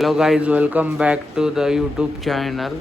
Hello guys, welcome back to the YouTube channel.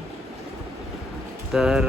तर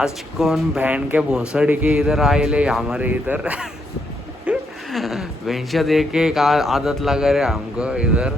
आज कौन बहन के भोसड़ी के इधर आए ले हमारे इधर भैंसा देख के एक आदत लगा रहे हमको इधर.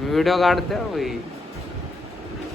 व्हिडिओ काढते भाई.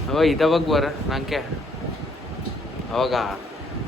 हो इथं बघ बरं नांक्या. हो का,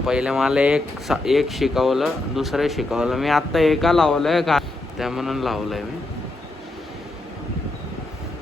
पहिले मला एक शिकवलं, दुसरं शिकवलं. मी आत्ता एका लावलंय का त्या म्हणून लावलंय मी.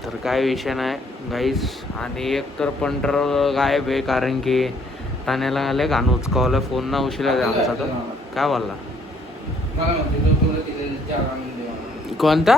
तर काय विषय नाही गाईस. आणि एक तर पंटर गायब आहे, कारण की ठाण्याला आले घाण उचकावलं. फोन ना उशिरा आमचा. तो काय बोलला कोणता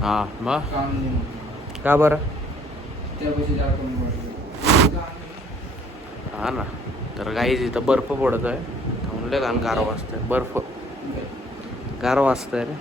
हा मग का बरं. हा ना. तर गाईज इथं बर्फ पडत आहे. म्हणले घाण गार वाजतंय. बर्फ गार वाजतंय रे.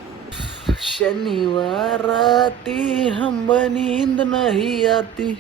शनिवार राती हम नींद नाही आती.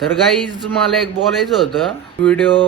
तर गाईज मला एक बोलायचं होतं. व्हिडिओ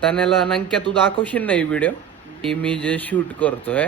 त्याला नंक्या तू दाखवशील नाही व्हिडिओ की मी जे शूट करतोय.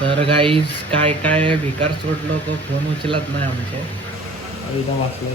तर गाईज काय काय भिकार सोड लोक फोन उचलत नाही आमचे. इथं वाचलं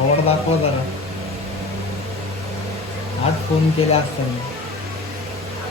आवड दाखवा जरा. आज फोन केला असताना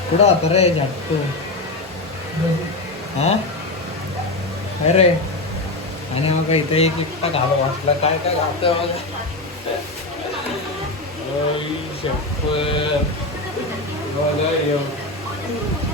कुठं होता रे झटतो. हा अरे आणि मग इथं एक एकटा घालव वाचला. काय काय घालतोय बघा.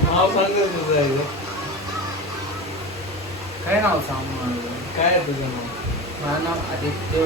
नाव सांग तुझं. काय नाव सांग. काय तुझं नाव. माझं नाव आदित्य.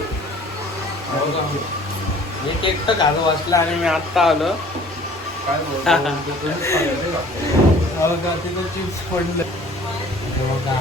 एक एकटं घालव वाचला आणि मी आत्ता आलो. काय बोलतो तिथं चिप्स पडलं बघा.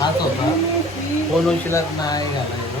हाच होता फोन उशिरात नाही घालायला.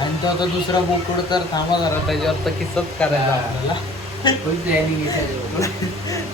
आणि तो आता दुसरा बोकुड तर थांबा जरा, त्याच्यावर तर किस्साच करायला आपल्याला.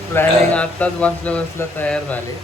प्लॅनिंग आत्ताच बसल्या बसल्या तयार झाले.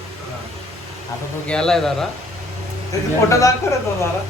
आता तो गेलाय जरा. फोटो दाखवतो जरा.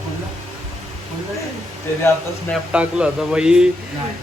त्याने आता स्नॅप टाकलं होतं बाई.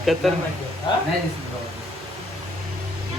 खतरनाक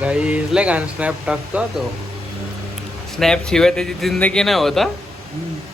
गाईज लय घाण स्नॅप टाकतो तो. स्नॅप शिवाय त्याची जिंदगी नाही होता.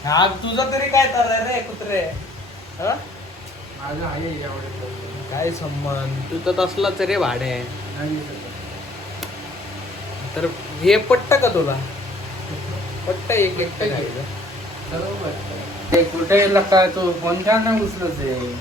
हा तुझा तरी काय चाललाय रे कुत्रे. काय संबंध. तू तर तसलाच रे भाडे. तर हे पट्ट का तुला. पट्ट एक एकटं घ्यायचं ते कुठे काय. तू फोन का नाही उचलत आहे.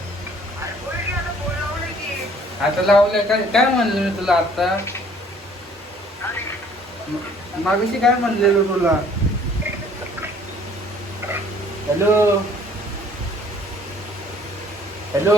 आता लावलंय काय. काय म्हणलं मी तुला आता मागाशी. काय म्हणलेलो तुला. Hello hello.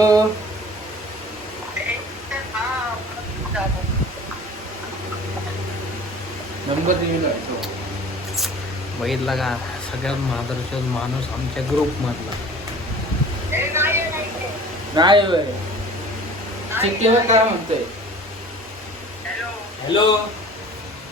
नंबर बघितला का. सगळ्यात मादरचोद माणूस आमच्या ग्रुप मधला नाही होय. काय म्हणतोय. हॅलो.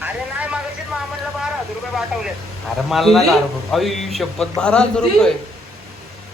अरे नाही मागाशी मामाला 12,000 रुपये पाठवले. अरे मला आई शपथ 12,000 रुपये.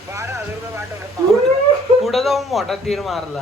12,000 रुपये पाठवले. पुढे जाऊन मोठा तीर मारला.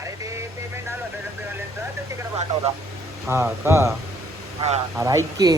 अरे ते पेमेंट आलं होतं डब्बेवाल्यांचं, ते तिकडे पाठवला. हा का. हा अरे ऐक की,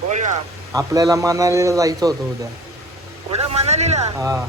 बोल ना. आपल्याला मनालीला जायचं होतं उद्या. कुठं मनालीला. हा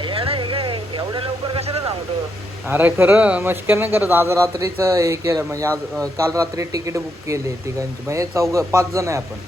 येडा हे काय एवढ्या लवकर कशाला सांगतो. अरे खरं मस्कर नाही करत. आज रात्रीचं हे केलं म्हणजे आज काल रात्री तिकीट बुक केली तिघांची. म्हणजे 5 जण आहे आपण.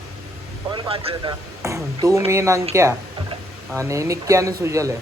कोण 5 जण. तू मी नांक्या आणि निक्की आणि सुजल आहे.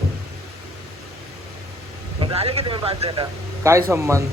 झाले की तुम्ही 5 जण. काय संबंध.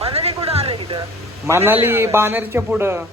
मनाली कुठं आले तिथं. मनाली बानेरच्या पुढं.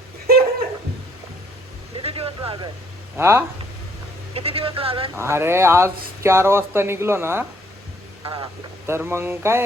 किती दिवस लागल. हा किती दिवस लागल. अरे आज 4 वाजता निघलो ना, हा तर मग काय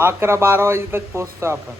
11-12 वाजे तक पोहोचतो आपण.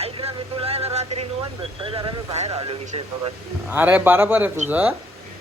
ऐक ना, मी तुला आहे ना रात्री निवांत भेटतोय जरा. मी बाहेर आलो विषय बघत. अरे बरोबर आहे तुझं,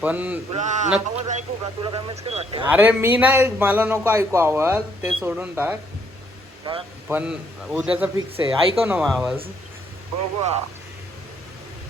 पण तुला आवाज ऐकू का. तुला काय मस्कर वाटतं. अरे मी नाही, मला नको ऐकू आवाज. ते सोडून टाक. हा? पण उद्याचा फिक्स आहे. ऐकव ना मग आवाज. हो बुवा.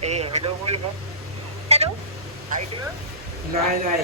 ए हॅलो बोल ना. हॅलो ऐक ना. नाही नाही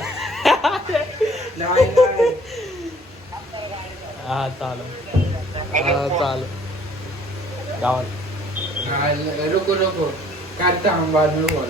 हा चालू चालू गावात. रुको रुको काढता हम बाद में बोल.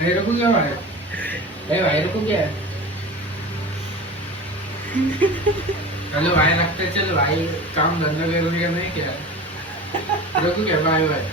नहीं रुको क्या भाई. बाहेर को क्या हेलो भाई लगता है चल भाई काम धंधा करने का नहीं क्या रुको क्या बाय बाय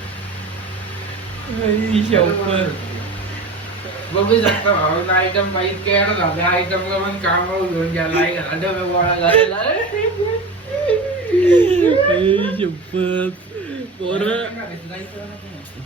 बघू शकता भाऊ आयटम पाहिजे काय झालं आयटम पण कामावर घेऊन गेला आहे डबे गोळा झालेला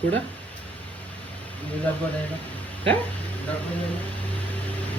कुठं काय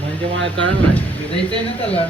म्हणजे मला कळलं नाही जायचंय ना त्याला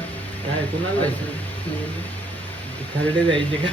काय कुणाला जायचं खरडे जायचे का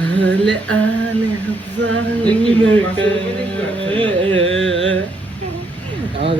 आले आले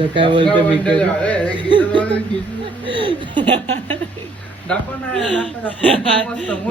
काय बोलतो मी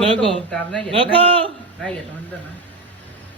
नको नाही घेत म्हणतो ना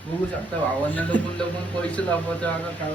बघू शकता भावांना लपून लपून पैसे दाखवतो आता काय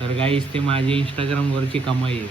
तर गाईस ते माझी इंस्टाग्राम वरची कमाई आहे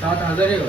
7,000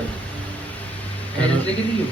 आहे किती घेऊ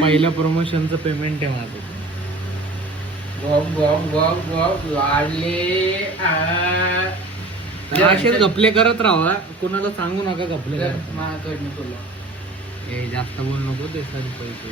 पहिल्या प्रमोशनचं पेमेंट आहे माझं वाढले असेच गपले करत राहा कोणाला सांगू नका गपले माझ्याकडनं तुला हे जास्त बोल नको ते सर पैसे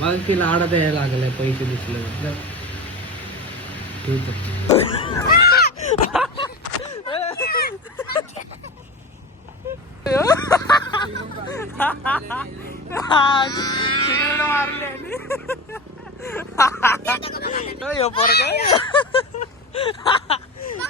बघ तिला आडा द्यायला लागलाय पैसे दिसले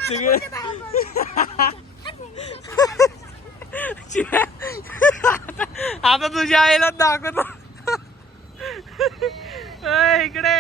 ठीक आता तुझ्या आईला दाखवतो इकडे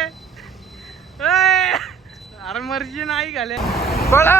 अरे मर्जी नाही घाले बळा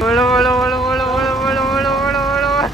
वळ वळ वळ वळ वळ वळ वळ वळ वळ वळ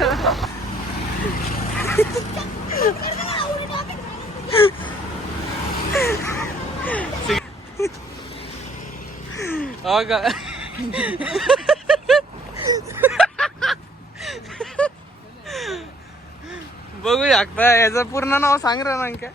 बघू शकता याचं पूर्ण नाव सांग रे नांक्या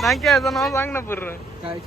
नांक्या याचं नाव सांग ना पूर्ण काय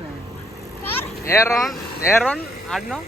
एरॉन एरॉन आडनाव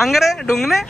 आंगरे डुंगणे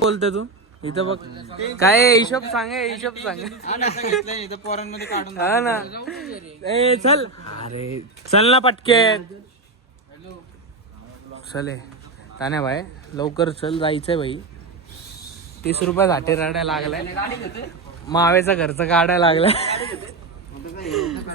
बोलते तू इथं बघ काय हिशोब सांग हिशोब सांग पोरांमध्ये काढून हा ना ए चल अरे चल ना पटके चले तान्या भाई लवकर चल जायचंय भाई 30 रुपयासाठी रडायला लागलाय मावेचा घरचा काढायला लागलाय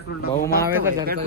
भाऊ मावेचा घरचा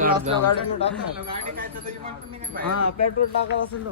पेट्रोल टाकायला असेल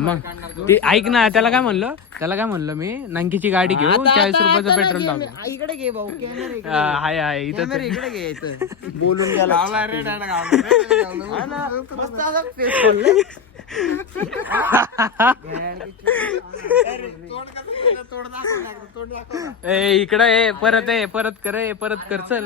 मग ते ऐक ना त्याला काय म्हणलं मी नंकीची गाडी घेऊ 40 रुपयाचं पेट्रोल टाकू इकडे घे भाऊ हाय हाय इथं इकडे घे इथं बोलून गेला ए इकडे परत कर चल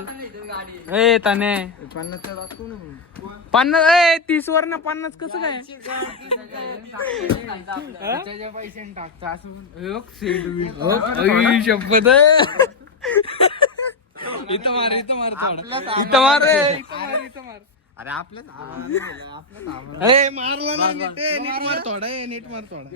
ए ताने 50 30 वर ना 50 कसं काय पैसे टाकता शपथ इथं मार थोडा इथं मार अरे आपलं मारला ना नीट मार थोडा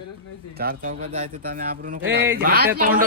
चार चौकात जायचं त्याने आपण तोंड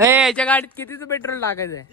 याच्या गाडीत कितीच पेट्रोल टाकायचंय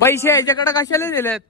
पैसे याच्याकडे कशाला दिलेत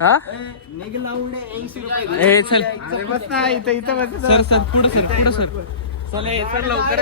हा ए चल सर पुढं सर चल लवकर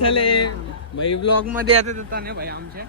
चले भाई ब्लॉग मध्ये आता देता नाही भाई आमच्या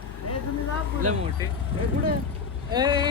लय मोठे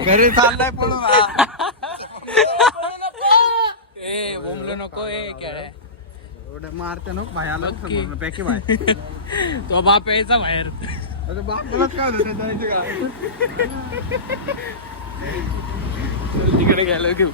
घरी चाललाय पळून ए बोंबलो नको ए खेळ मारते नको भाई आला पॅके भाई तो बाप यायचा बाहेर बापलाच काय होतं तिकडे गेलो घेऊ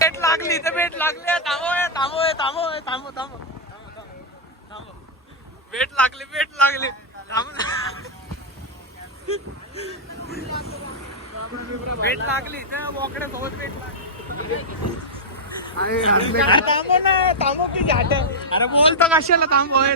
बेट लागली तर बेट लागली थांबव बेट लागली बेट लागली तर बोकड्या सोबत बेट थांबव की घाट अरे बोलतो कशाला थांबव ए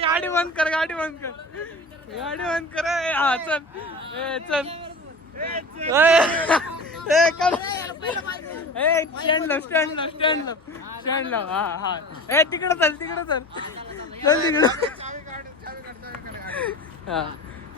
गाडी बंद कर हा चल स्टँड हा ए तिकडं चल तिकडं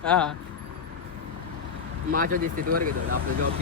हा माझ्या दिसते वर घेतो आपलं जॉब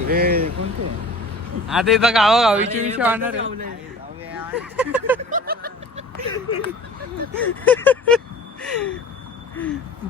कोणतं आता इथं गावागावीचे विषय होणार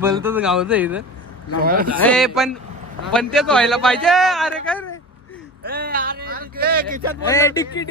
बोलतोच गावचं इथं पण तेच व्हायला पाहिजे अरे काय रे डिक्की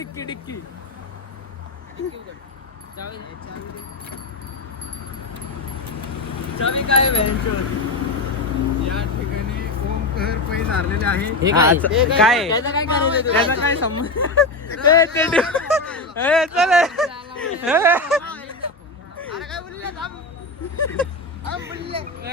चावी काय या ठिकाणी ओमकार पैस हारलेले आहे काय त्याचा काय संबंध चल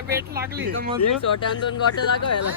बेट लागली तर मग छोट्या 2 गोट्या दाखवायला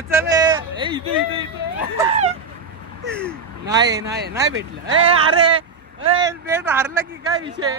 चल इथे नाही भेटलं अरे बेट हारला की काय विषय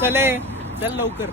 चल लवकर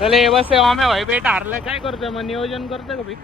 चले बस आम्ही भाई बेट हारलं काय करतोय मग नियोजन करतोय का भाई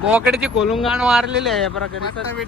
बोकड्याची कोलुंगाण मारलेली आहे या प्रकारे भाई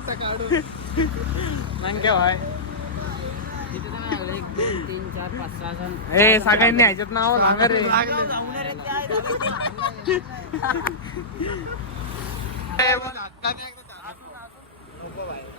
1 2 3 4 5 6 जण हे सगळ्यांनी ह्याच्यात नाव सांगा रे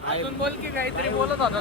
अजून बोल की काहीतरी बोलत होता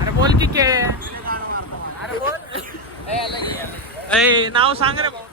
अरे बोल की के अरे बोल नाव सांग रे भाऊ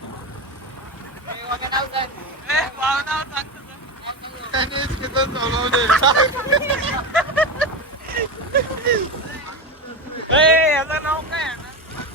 याचं नाव काय आहे ना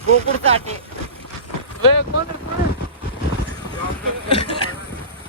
गोकुळ साठे कोण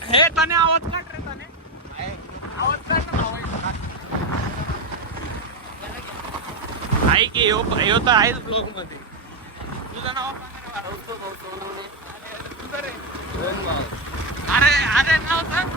हे तने आवाज काढ रे तने आवाज काढ ना भाऊ आहे की ह्यो तर आहेच ब्लॉग मध्ये तुझं नाव अरे नाव सांग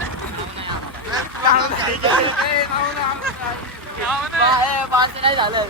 नाही झालं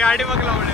गाडी बघ लावणे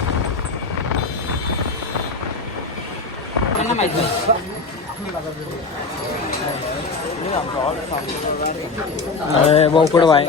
बोकड बाय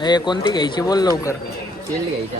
हे कोणती घ्यायची बोल लवकर शिल्ड घ्यायचा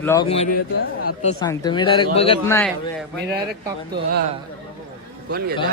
ब्लॉग मध्ये आता सांगतो मी डायरेक्ट बघत नाही मी डायरेक्ट टाकतो हा कोण घेतलं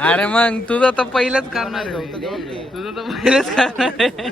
अरे मग तुझं तर पहिलंच करणार आहे तुझं तर पहिलंच करणार आहे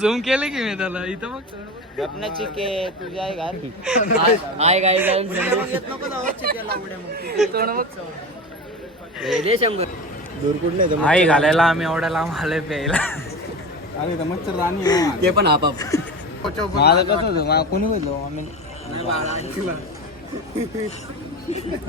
झूम केलं की मी त्याला इथं मग गपनाची के तुझ्या आहे घाल आहे काय दे 100 आई घालायला आम्ही एवढ्या लांब आलोय प्यायला ते पण आपाप माझं कसं होतं मला कोणी बोललो आम्ही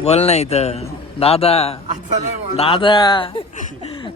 बोल नाही तर दादा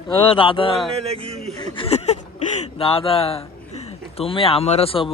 ओ दादा दादा तुम्ही आमर सब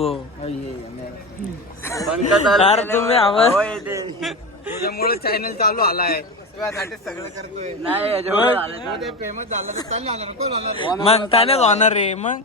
तुम्ही आमर तुझ्यामुळे चॅनल चालू आलाय तुझ्यासाठी सगळं करतोय नाही फेमस झालं तर चालू आला मग त्यानेच होणार रे मग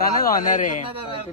तान्याच होणार आहे.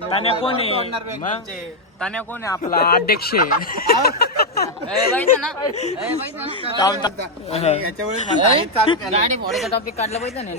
तान्या कोण आहे मग? तान्या कोण आहे? आपला अध्यक्ष आहे. गाडी फोडायचा टॉपिक काढला पाहिजे ना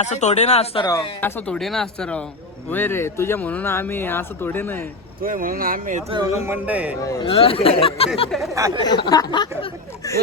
असं थोडे ना असतं राव, असं थोडे ना असतं राव. होय रे, तुझ्या म्हणून आम्ही, असं थोडे नाही. तोय म्हणून आम्ही येतोय म्हणून मंडई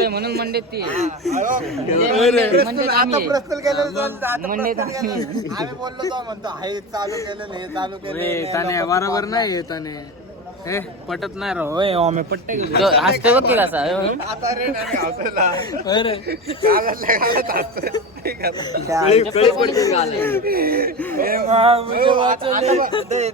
म्हणून मंडईत ती आम्ही बोललो तो म्हणतो हे चालू केलं नाही चालू केलं ताने बरोबर नाही येत ताने. हे पटत नाही राव. होय आम्ही पट्टे असते बघ की कसा आता रे नाही हसायला. रे.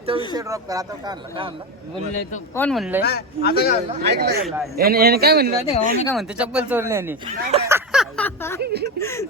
तो विषय ड्रॉप कर आता काय आणला बोलले तो कोण म्हणलंय आता काय आणलं? ऐकलं गेलं. याने काय म्हणलं ते मी काय म्हणते चप्पल चोरले याने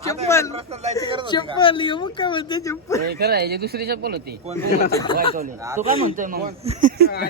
चप्पल रस्त्यात जायची गरज होती का? चप्पल ये मग काय म्हणते चप्पल. खरं आहे हे दुसरी चप्पल होती तू काय म्हणतोय मग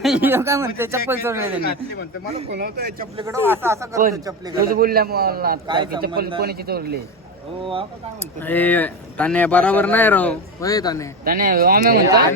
ह्यो काय म्हणतोय चप्पल चोरले त्यांनी घातली म्हणते मला खुणवतोय चपलीकडं असं असं करतो चपलीकडं. तूच बोलल्या मला आता की चप्पल कोणाची चोरली हो आपण काय म्हणतो हे ताने बरोबर नाही राव. होय ताने. त्याने आम्ही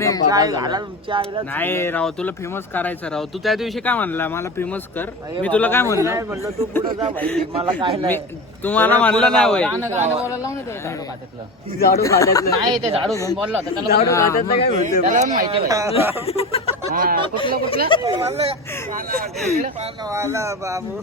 म्हणतो नाही राव, तुला फेमस करायचं राव. तू त्या दिवशी काय म्हणला मला फेमस कर, मी तुला काय म्हणलं? म्हणलं तू पुढे जा भाई मला काय नाही तुम्हाला म्हणलं नाही होय. गाणं बोलायला लावून येते झाडू खात्यातलं नाही ते झाडू घेऊन बोलला होता त्याला त्याला पण माहिती आहे हा कुठलं बाबू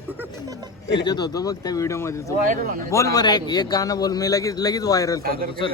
त्याच्यात होतो बघ त्या व्हिडिओ मध्ये तू. Viral होणार. बोल बरं एक गाणं बोल, मी लगेच व्हायरल करतो. चल.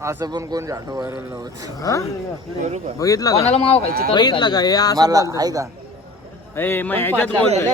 असं पण कोण झाडू व्हायरल नव्हतं हा? बघितलं कोणाला का? माव खायची तर बघितलं का हे असं मला बोलतं. ऐका ए मग ह्याच्यात बोलतोय.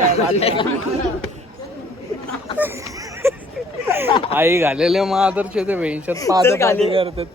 आई घालेले मादरचे ते वेंशात पाद पादी करतात.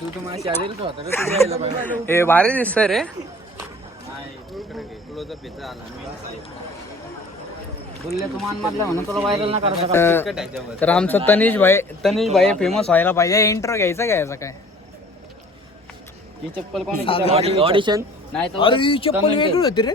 तू तर माझ्या शेजारीच होता रे, तू यायला पाहिजे. हे भारी दिसतंय रे. बोलले तू मान मारला म्हणून तुला व्हायरल ना करायचं तर आमचं तनिष भाई फेमस व्हायला पाहिजे. इंट्रो घ्यायचा काय? ही चप्पल कोणाची ऑडिशन नाही तो अरे ही चप्पल वेगळी होती रे.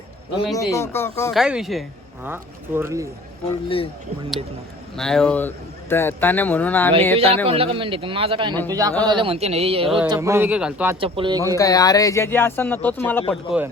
काय विषय? हा चोरली नाही हो, ताने म्हणून आम्ही ताने म्हणून. कमेंट येते माझं काय नाही तुझ्या अकाउंटला म्हणते ना हे रोज चप्पल वेगळी घालतो आज चप्पल मग वेगळी काय, अरे जे असं ना तोच मला पटतोय.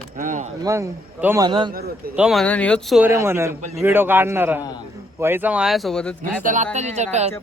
मग तो म्हणून ह्योच चोर आहे म्हणून व्हिडिओ काढणारा व्हायचा माझ्यासोबतच. नाही त्याला आता विचार कर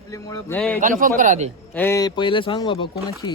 कन्फर्म करा आधी ए पहिले सांग बाबा कोणाची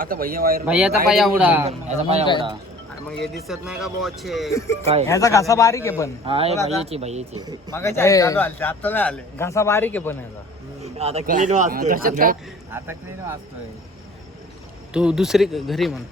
आता भैया वायर भैयाचा पाया उडा याचा पाया उडा मग हे दिसत नाही का बॉचे काय ह्याचा घासा बारीक आहे पण. हा भैयाची भैयाची आता नाही आले घासा बारीक आहे पण ह्याचा. आता क्लीन वाजतोय कशात काय आता क्लीन वाजतोय. तू दुसरी घरी म्हण.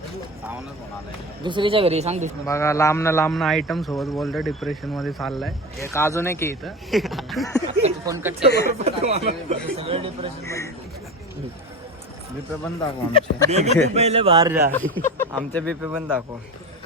दुसरीच्या घरी सांग दुसरी बघा लांबनं आयटम सोबत बोलतोय, डिप्रेशन मध्ये चाललाय. एक अजून एक आहे इथं. फोन कट बीपे पण दाखव आमचे पहिले बाहेर जा आमचे बीपे पण दाखव.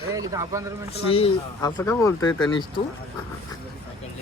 10-15 मिनिटं. असं का बोलतोय तनिष तू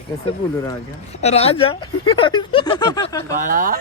कसं बोलू राजा बाळा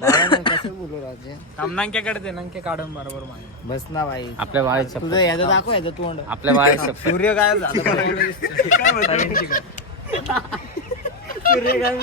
कसं बोलू राजा. नंक्याकडे ते नंके काढून बरोबर माझ्या. बस ना भाई आपल्या बाळाच्या तुझं याचं दाखव याचं तोंड आपल्या बाळाच्या सूर्य गायब झालं सूर्य गायब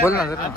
बोल ना जरा.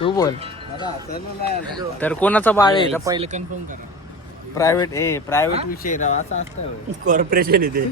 तू बोल. तर कोणाचा बाळ आहे तर पहिले कन्फर्म करा. प्रायव्हेट विषय राव असं असतं कॉर्पोरेशन येते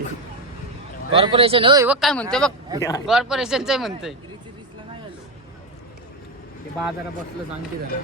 कॉर्पोरेशन होय बघ काय म्हणते बघ कॉर्पोरेशनच म्हणतोय बाजारा बसलं सांगते जरा.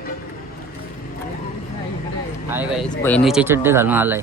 हाय गाईस बहिणीची चड्डी घालून आलाय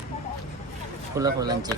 फुलांची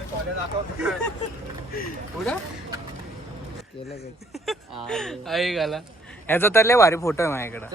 आई घाला. ह्याचा तर लय भारी फोटो आहे माझ्याकडे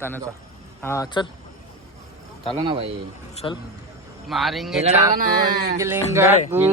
तानाचा. हा चल चला ना भाई चल मारेंगे हिला डाला ना. हिला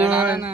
डाला ना.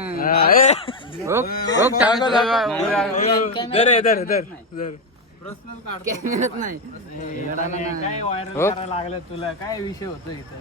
कॅमेऱ्यात नाही हिला डाला ना. काय व्हायरल लागलं तुला? काय विषय होतो इथं?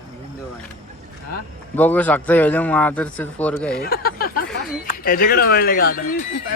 बघू शकता एकदम मातरच पोरग आहे याच्याकडे वळले का आता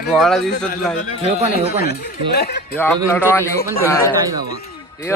गोळा दिसत नाही हे पण आहे, हे पण आहे. ह्यो आपला डॉन हे पण आहे. भिंचीत आहे बाबा. ह्यो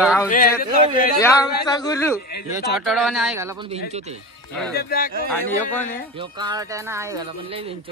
आमचा गुरु हे छोटा डॉन आहे घाला पण भिंचीत आहे. आणि हे कोण आहे ह्यो काळा त्या ना आहे घाला पण लय बेंचो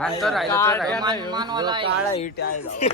आणि तो राहिला मानवाला काळा हिट आहे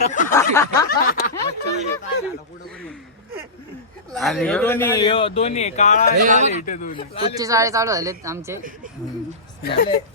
आणि दोन्ही काळा हिट दोन्ही कुठची शाळे चालू झालेत आमचे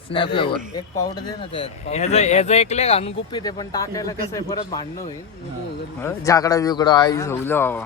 स्नॅप लवर एक पावडर दे ना त्यात ह्याचं एकले घालून गुप्पी ते पण टाकायला कसं आहे परत भांडणं होईल झाकडा बिकडा आई झोवलं बाबा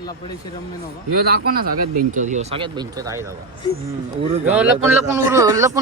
लपडीशी रम्य नको ह्यो दाखव ना सगळ्यात बेंचो ह्यो सगळ्यात बेंचो आहे दाखवा लपून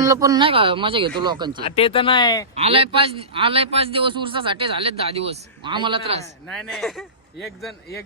लपून नाही का मजा घेतो लोकांची ते तर नाही आलाय 5 दिवस उरसासाठी झालेत 10 दिवस आम्हाला त्रास नाही एक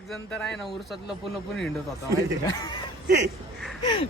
जण तर आहे ना उरसात लपून लपून हिंडत होता माहिती का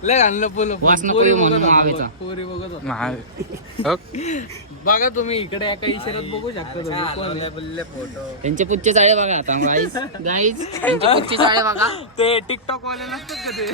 लय घाण लपून वासना पोरी म्हणून मावेचा. पोरी बघत होता बघा तुम्ही इकडे एका इशाऱ्यात बघू शकता तुम्ही कोण आहे. त्यांचे पुच्चे चाळे बघा आता गाईज त्यांचे पुच्चे चाळे बघा ते टिकटॉक वाले नसतात का ते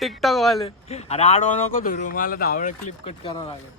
टिकटॉक वाले अरे आडवा नको धरू मला 10 वेळा क्लिप कट करावं लागेल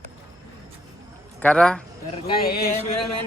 करा तर काय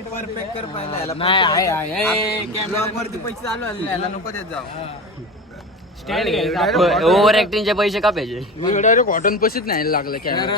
परफेक्ट कर पाहिजे नाही आहे कॅमेरावरती पैसे चालू आले याला नको देत जाऊ स्टँड घ्यायचा ओव्हर ऍक्टिंगचे पैसे का पाहिजे डायरेक्ट कॉटन पशीच नाही लागलं तर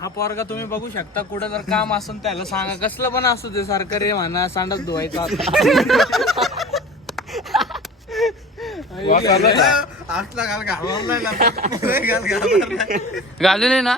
हा पोरगा तुम्ही बघू शकता कुठं जर काम असेल त्याला सांगा कसलं पण असू दे सरकारी म्हणा सांडच धुवायचा घालून ना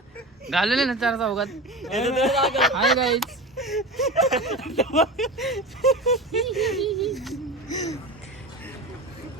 4 चौकात हाय गाईज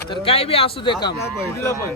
तर काय बी असू दे काम कुठलं पण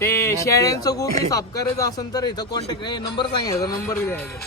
ते शेळ्यांचं गोबी साफ करायचं असेल तर इथं कॉन्टॅक्ट नंबर सांगायचा नंबर द्यायचा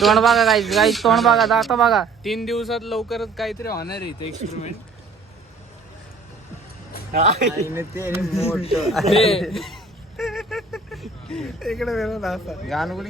तोंड बघा गाईज तोंड बघा जाता बघा 3 दिवसात लवकरच काहीतरी होणार आहे इथे एक्सपेरिमेंट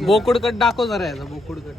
बोकुडकट दाखव जरा याचा बोकुडकट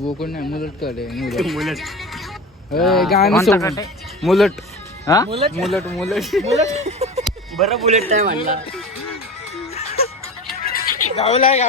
बोकड नाही मुलट कडे मुलट हा मुलट बरं बुलेट काय म्हणला गावलाय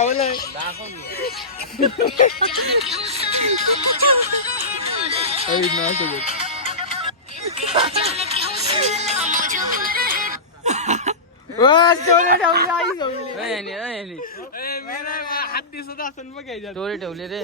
हात दिसत असेल बघ याच्यात. स्टोरी ठेवली रे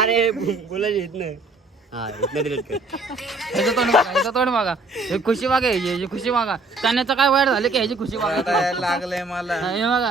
अरे बोलायला येत नाही ह्याचं तोंड बघा हे खुशी बघा ह्याची खुशी बघा त्याचं काय वाईट झालं की ह्याची खुशी बघा लागलंय मला हे बघा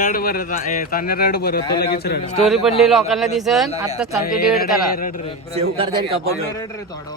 रड बरं ताने रड बरं तो लगेच रड स्टोरी पडली लोकांना दिसन आता सांगते डिलीट करा रड रे सेव करते आणि कपाट रड रे थोडा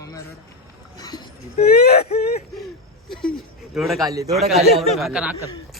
थोडं खाली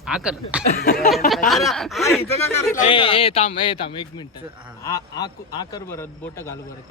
आकर ए थांब 1 मिनिट आकर बरं बोट घाल बरं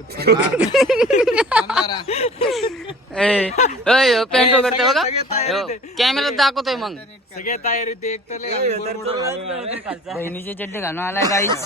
पॅन्ट करते बघा सगळे तयारीत आहे. कॅमेरात दाखवतोय मग सगळ्या तयारी ते एक तर बहिणीची चड्डी घालून आलाय गाईच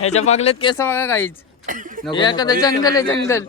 ह्याच्या पागल्यात केस बघा काहीच एखादं जंगल आहे जंगल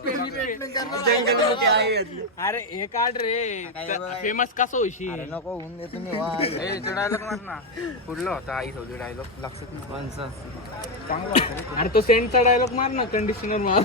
अरे हे काढ रे फेमस कसं होशील नको होऊन देतो मी डायलॉग मार ना पुढला होता आई सौदी डायलॉग लक्षात नाही अरे तो सेंटचा डायलॉग मार ना कंडिशनर मार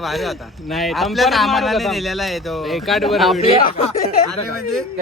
भारी होता नाही आपल्या सामानाने दिलेला आहे तो काढ बरं video.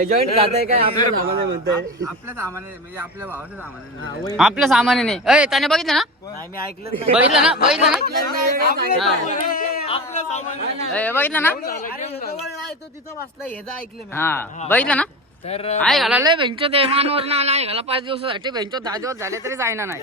जॉईंट खाताय काय आपल्या सामाने म्हणताय आपल्या सामाने म्हणजे आपल्या भावाच्या सामाने आपल्या सामान्याने अय त्याने बघितलं ना नाही मी ऐकलं बघितलं ना आपलं सामान तो तिथं बसला ह्याचं ऐकलं मी हा बघितलं ना तर आहे घाला लय भेंचो ते मानवर ना आला आहे घाला 5 दिवसासाठी भेंचो 10 दिवस झाले तरी जायना नाही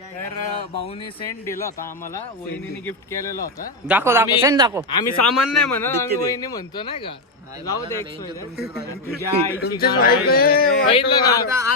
तर भाऊनी सेंट दिला होता आम्हाला वहिनीने गिफ्ट केलेला होता दाखव सेंड दाखव आम्ही सामान नाही म्हणत आम्ही वहिनी म्हणतो नाही का जाऊ दे तुझ्या आईची गाडी.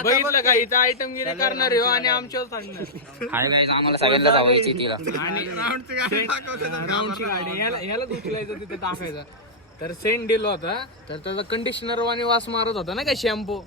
बघितलं का इथं आयटम गिरी करणार आहे हो आणि आमच्यावर सांगणार आम्हाला सगळ्यांना जावायची तिला आणि राऊंडची गाडी ह्याला दुसलायचं तिथे टाकायचं तर सेंट दिला होता तर त्याचा कंडिशनर वाणी वास मारत होता ना काय शॅम्पू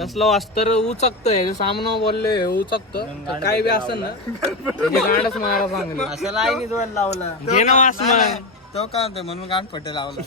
तसला वास तर उचकतोय सामना बोलले उचकतं तर काय बी असं ना गाडच मारा चांगली असं लाईनी दोन लावला घे ना वास मग तो काय म्हणतोय म्हणून गाण फटे लावला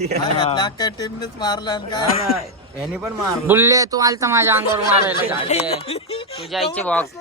अख्ख्या टीमनेच मारला आणि काय यांनी पण मारलं. बुल्ले तू आलता माझ्या अंगावर मारायला झाडे तुझ्या आईचे बॉक्स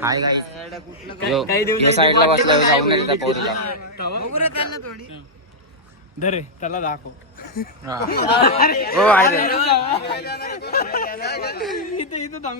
हाय गाईस साईडला बसला जाऊन गेला त्या पोरीला धरे त्याला दाखव. हो आहे रे. इथं थांब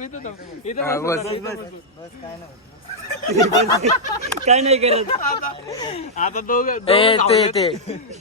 काय नाही करत आता दोघं ते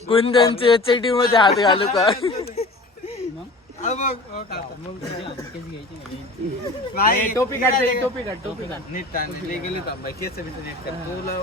कुंदनच्या एचडी मध्ये हात घालू का टोपी काढ नीट गेले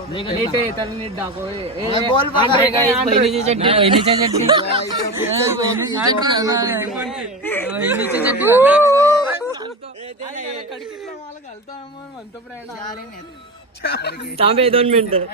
नीट आहे त्याला नीट दाखव. बहिणीची चड्डी बहिणीच्या चड्डी खडकीतला माल घालतो म्हणतो प्रेरणा. थांबे 2 मिनिटं.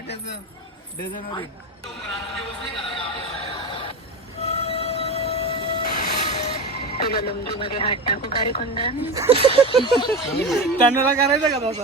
त्यांना करायचं का तसं.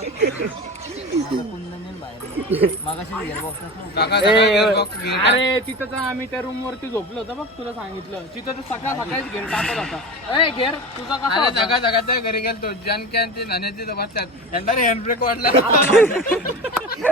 अरे तिथं तर आम्ही त्या रूम वरती झोपलो होतो बघ तुला सांगितलं तिथं तर सकाळीच घेर टाकत होता. ए घेर तुझा कसा जगा जगात घरी गेलतो जानकी आणि ती नाण्याची बसतात त्यांना हँडब्रेक वाढला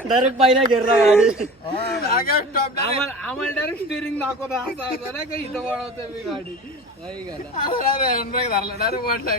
डायरेक्ट पहिला घेर आम्हाला डायरेक्ट स्टिअरिंग दाखवतो असं नाही का इथं वळवतोय मी गाडी. हँडब्रेक धरला डायरेक्ट वाढला.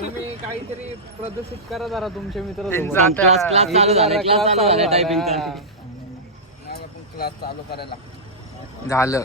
तुम्ही काहीतरी प्रदर्शित करा जरा तुमचे मित्र क्लास चालू झाला टायपिंगचा. क्लास चालू करायला झालं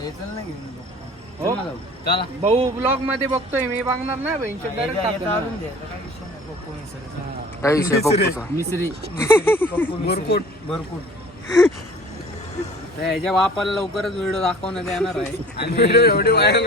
चला भाऊ ब्लॉग मध्ये बघतोय मी बघणार नाही बहिणीचे डायरेक्ट काही विषय बघतो भरपूर ह्याच्या बापाला लवकरच व्हिडिओ दाखवण्यात येणार आहे. आणि व्हिडिओ एवढी व्हायरल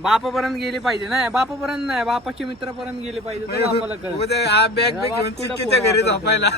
बापापर्यंत गेली पाहिजे नाही बापापर्यंत नाही बापाचे मित्रापर्यंत गेले पाहिजे तर बापाला कळेल. उद्या बॅग घेऊन चिक्कीच्या घरी झोपायला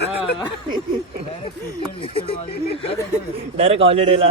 डायरेक्ट हॉलिडेला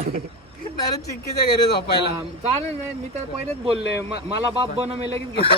डायरेक्ट चिक्कीच्या घरी झोपायला. चालेल नाही मी तर पहिलेच बोलले मला बाप बनव मी लगेच घेतो.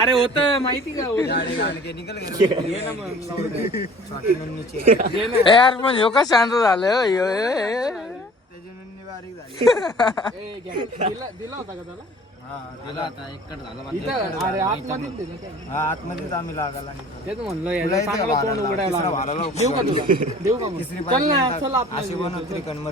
अरे होत माहिती का यार पण ह्यो का शांत झालं दिला होता का त्याला अरे आतमध्येच आम्ही लागायला तेच म्हणलं याला चांगलं तोंड उघडायला देऊ का तुला देऊ का मग? चल ना चल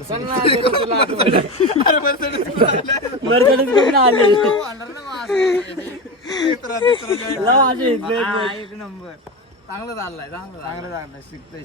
चल ना देतो तुला एक नंबर चांगलं चाललंय शिकतोय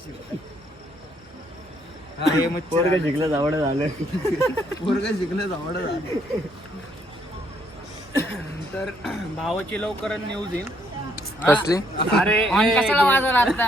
पोरग शिकलं जावड झालं तर भावाची लवकरच न्यूज येईल. कसली अरे कशाला वाजवला आता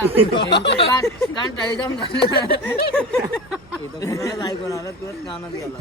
ऐकून आला तुझ्याच कानात गेला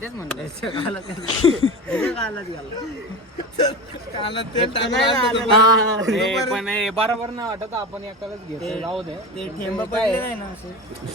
तेच म्हणलं पण बरोबर नाही वाटत आपण एकालाच घेतो जाऊ दे.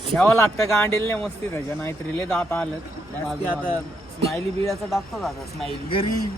घ्यावं लागतं गांडील मस्ती त्याच्या नाहीतरी लय दात आलं आता स्माइली बिळाचा दाखवतो आता स्माइली गरीब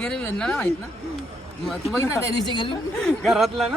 गरीब यांना नाही माहित ना तू बघ ना त्या दिवशी गेली घरातला ना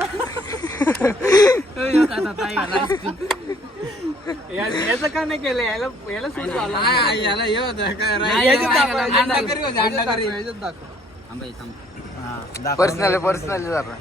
याचं का नाही केलं याला सूट झालं याला हे होतं पर्सनली जरा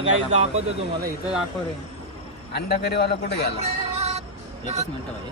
काही दाखवतो तुम्हाला इथं दाखव रे. अंडा करीवाला कुठे गेला एकच मिनिट भाई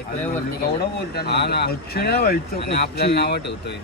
एवढं बोलतो आणि आपल्याला नाव ठेवतोय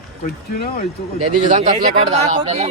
त्या दिवशी सांग कसला कट झाला आपल्याला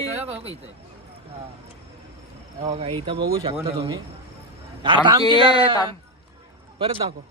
इथं बघू शकता तुम्ही. परत दाखव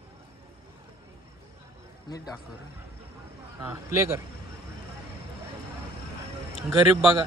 नीट दाखव हा प्ले कर. गरीब बघा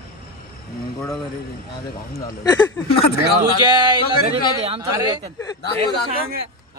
गोडा गरीब माझं घाऊन झालं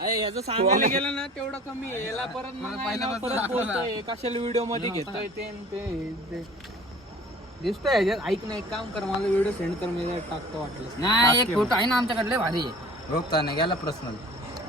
याचं सांगायला गेलं ना तेवढं कमी आहे. याला परत परत बोलतोय कशाला व्हिडिओ मध्ये घेतोय ते दिसतोय ह्याच्यात. ऐक ना एक काम कर मला व्हिडिओ सेंड कर मी टाकतो वाटलं. नाही एक फोटो आहे ना आमच्याकडले भारी रोखता नाही गेला पर्सनल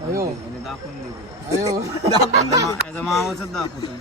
अयो दाखवून दे अयो त्याचा मावाच दाखवतो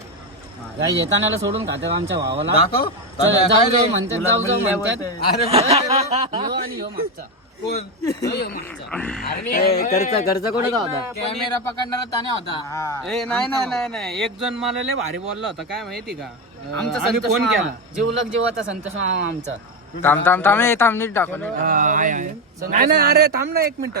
काय येताना सोडून खातात आमच्या भावाला दाखव चल, जाऊ जाऊ म्हणतात जाऊ जाऊ म्हणतात अरे ह्यो आणि ह्यो मागचा कोण ह्यो मागचा घरचा कोणाचा होता कॅमेरा पकडणारा ताने होता ए नाही नाही नाही नाही एक जण मला लय भारी बोलला होता काय माहिती का आमचा आम्ही संतोष फोन मामा. केला जीवलग जीवाचा संतोष मामा आमचा थांब नीट टाकून आहे. नाही नाही अरे थांब ना 1 मिनिट तर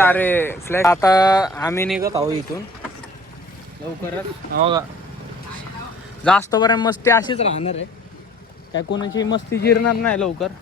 अरे फ्लॅट आता आम्ही निघत आहोत इथून लवकरच हो का जास्त बऱ्या मस्ती अशीच राहणार आहे काय कोणाची मस्ती जिरणार नाही लवकर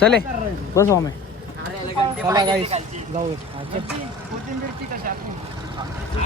चले बस आम्ही चला गाईस जाऊ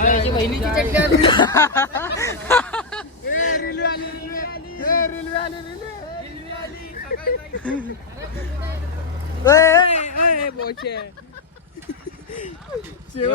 याची बहिणीची चटणी आली.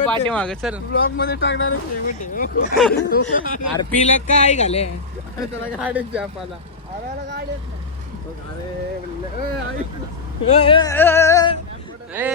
पाठीमागे चल ब्लॉग मध्ये टाकणार अरे पिलं काय घाले त्याला गाडीत जापाला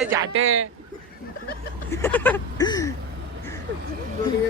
झाटे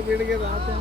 बिडगे राहते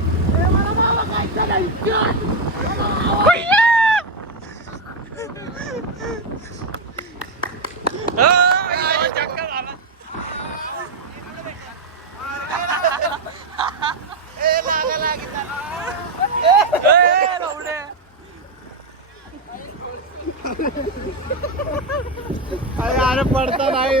अरे पडता नाही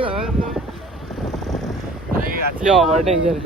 घातली ओव्हर डेंजर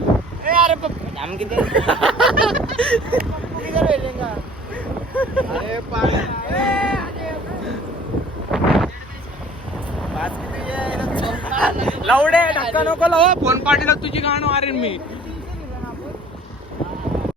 लावडे ढक्का नको लावा फोन पाठीला तुझी गाणं मारेन मी